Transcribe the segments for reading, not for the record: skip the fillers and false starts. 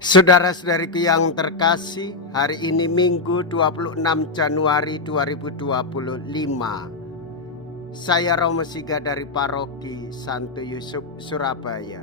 Saudara-saudariku yang terkasih, hari ini Minggu 26 Januari 2025. Saya Romo Siga dari Paroki Santo Yusuf, Surabaya.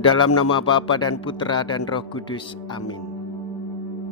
Dalam nama Bapa dan Putra dan Roh Kudus, amin.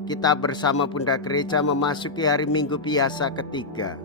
Kita bersama Bunda Gereja memasuki hari Minggu biasa ketiga.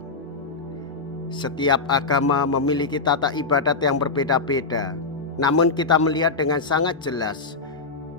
Setiap agama memiliki tata ibadat yang berbeda-beda, namun kita melihat dengan sangat jelas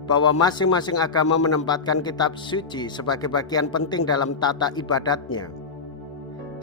bahwa masing-masing agama menempatkan kitab suci sebagai bagian penting dalam tata ibadatnya.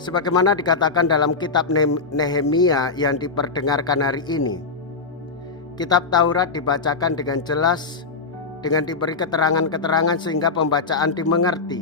Sebagaimana dikatakan dalam kitab Nehemia yang diperdengarkan hari ini, kitab Taurat dibacakan dengan jelas, dengan diberi keterangan-keterangan sehingga pembacaan dimengerti.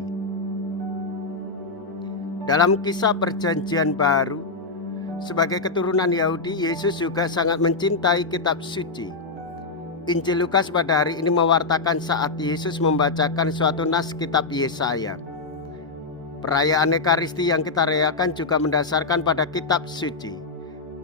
Dalam kisah Perjanjian Baru, sebagai keturunan Yahudi, Yesus juga sangat mencintai kitab suci. Injil Lukas pada hari ini mewartakan saat Yesus membacakan suatu nas kitab Yesaya. Perayaan Ekaristi yang kita rayakan juga mendasarkan pada kitab suci.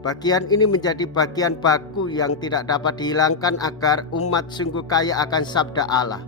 Bagian ini menjadi bagian baku yang tidak dapat dihilangkan agar umat sungguh kaya akan sabda Allah.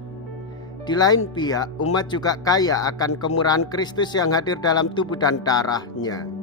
Di lain pihak, umat juga kaya akan kemurahan Kristus yang hadir dalam tubuh dan darahnya.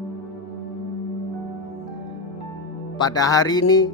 Pada hari ini,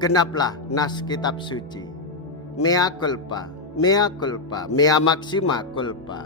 genaplah nas kitab suci. Mea culpa, mea culpa, mea maxima culpa.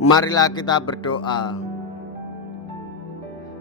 Marilah kita berdoa.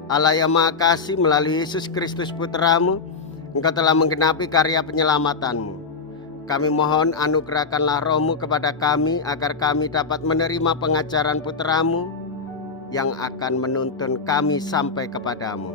Allah yang Maha Kasih, melalui Yesus Kristus Putramu, Engkau telah menggenapi karya penyelamatanmu. Kami mohon anugerahkanlah Roh-Mu kepada kami agar kami dapat menerima pengajaran Putramu yang akan menuntun kami sampai kepadamu.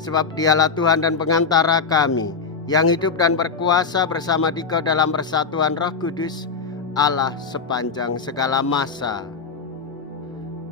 Sebab Dialah Tuhan dan pengantara kami, yang hidup dan berkuasa bersama Dikau dalam persatuan Roh Kudus, Allah sepanjang segala masa.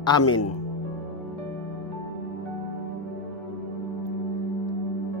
Amin.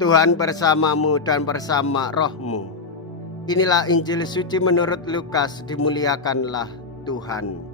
Tuhan bersamamu dan bersama rohmu. Inilah Injil suci menurut Lukas, dimuliakanlah Tuhan.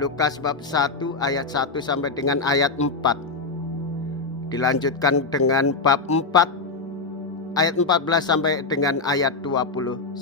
Lukas bab 1 ayat 1 sampai dengan ayat 4. Dilanjutkan dengan bab 4 ayat 14 sampai dengan ayat 21.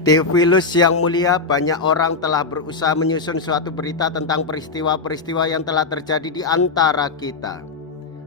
Theophilus yang mulia, banyak orang telah berusaha menyusun suatu berita tentang peristiwa-peristiwa yang telah terjadi di antara kita,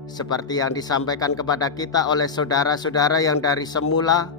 seperti yang disampaikan kepada kita oleh saudara-saudara yang dari semula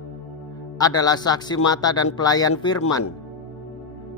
adalah saksi mata dan pelayan firman.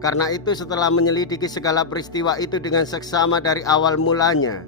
Karena itu, setelah menyelidiki segala peristiwa itu dengan seksama dari awal mulanya,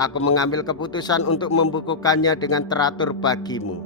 aku mengambil keputusan untuk membukukannya dengan teratur bagimu.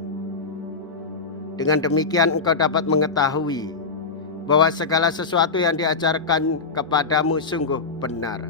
Dengan demikian engkau dapat mengetahui bahwa segala sesuatu yang diajarkan kepadamu sungguh benar.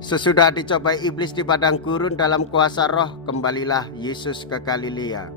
Sesudah dicobai iblis di padang gurun dalam kuasa Roh, kembalilah Yesus ke Galilea.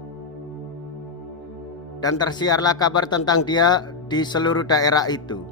Dan tersiarlah kabar tentang Dia di seluruh daerah itu.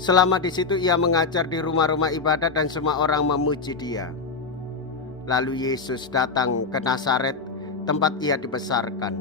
Selama di situ ia mengajar di rumah-rumah ibadat dan semua orang memuji Dia. Lalu Yesus datang ke Nazaret, tempat ia dibesarkan.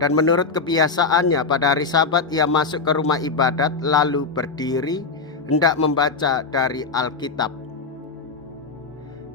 Dan menurut kebiasaannya pada hari Sabat ia masuk ke rumah ibadat, lalu berdiri hendak membaca dari Alkitab.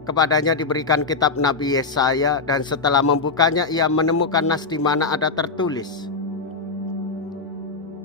Kepadanya diberikan kitab Nabi Yesaya, dan setelah membukanya ia menemukan nas di mana ada tertulis,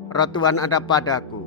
Roh Tuhan ada padaku,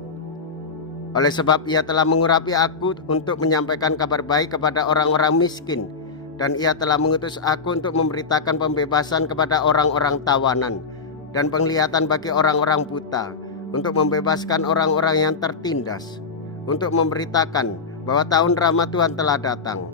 oleh sebab ia telah mengurapi aku untuk menyampaikan kabar baik kepada orang-orang miskin, dan ia telah mengutus aku untuk memberitakan pembebasan kepada orang-orang tawanan, dan penglihatan bagi orang-orang buta, untuk membebaskan orang-orang yang tertindas, untuk memberitakan bahwa tahun rahmat Tuhan telah datang.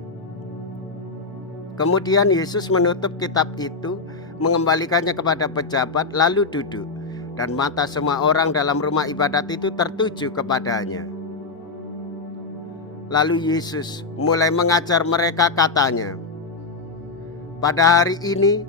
Kemudian Yesus menutup kitab itu, mengembalikannya kepada pejabat, lalu duduk, dan mata semua orang dalam rumah ibadat itu tertuju kepadanya. Lalu Yesus mulai mengajar mereka, katanya, pada hari ini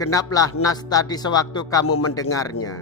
genaplah nas tadi sewaktu kamu mendengarnya.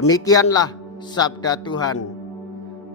Demikianlah sabda Tuhan.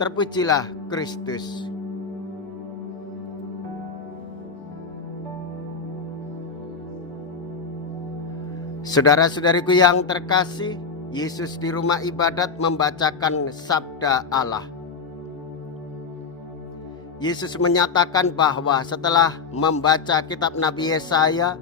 Terpujilah Kristus. Saudara-saudariku yang terkasih, Yesus di rumah ibadat membacakan sabda Allah. Yesus menyatakan bahwa setelah membaca kitab Nabi Yesaya,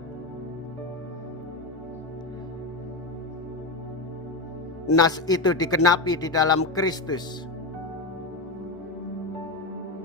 nas itu digenapi di dalam Kristus.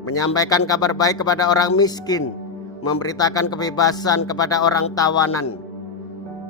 Menyampaikan kabar baik kepada orang miskin, memberitakan kebebasan kepada orang tawanan,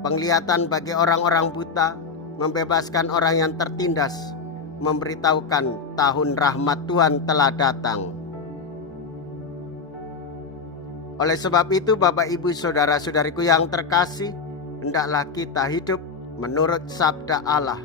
penglihatan bagi orang-orang buta, membebaskan orang yang tertindas, memberitahukan tahun rahmat Tuhan telah datang. Oleh sebab itu, Bapak, Ibu, saudara-saudariku yang terkasih, hendaklah kita hidup menurut sabda Allah,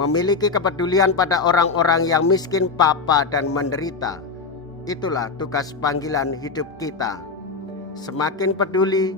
memiliki kepedulian pada orang-orang yang miskin, papa, dan menderita. Itulah tugas panggilan hidup kita. Semakin peduli,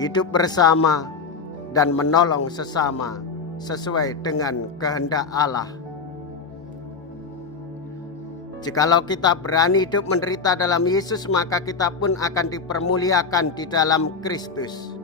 hidup bersama, dan menolong sesama sesuai dengan kehendak Allah. Jikalau kita berani hidup menderita dalam Yesus, maka kita pun akan dipermuliakan di dalam Kristus.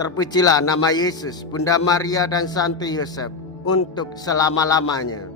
Terpujilah nama Yesus, Bunda Maria dan Santo Yosef untuk selama-lamanya.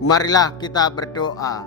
Marilah kita berdoa.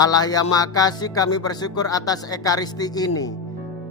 Allah yang Maha Kasih, kami bersyukur atas Ekaristi ini.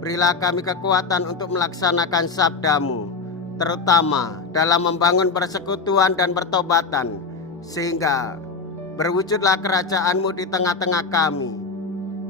Berilah kami kekuatan untuk melaksanakan sabda-Mu, terutama dalam membangun persekutuan dan pertobatan, sehingga berwujudlah kerajaan-Mu di tengah-tengah kami,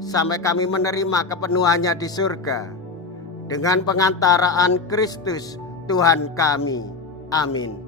sampai kami menerima kepenuhannya di surga, dengan pengantaraan Kristus Tuhan kami. Amin.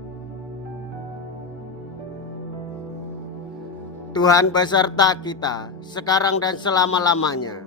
Tuhan beserta kita, sekarang dan selama-lamanya.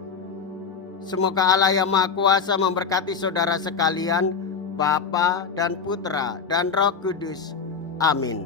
Semoga Allah yang Maha Kuasa memberkati saudara sekalian, Bapa dan Putra dan Roh Kudus. Amin.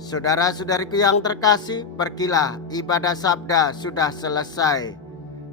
Saudara-saudariku yang terkasih, pergilah, ibadah sabda sudah selesai.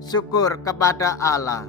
Syukur kepada Allah.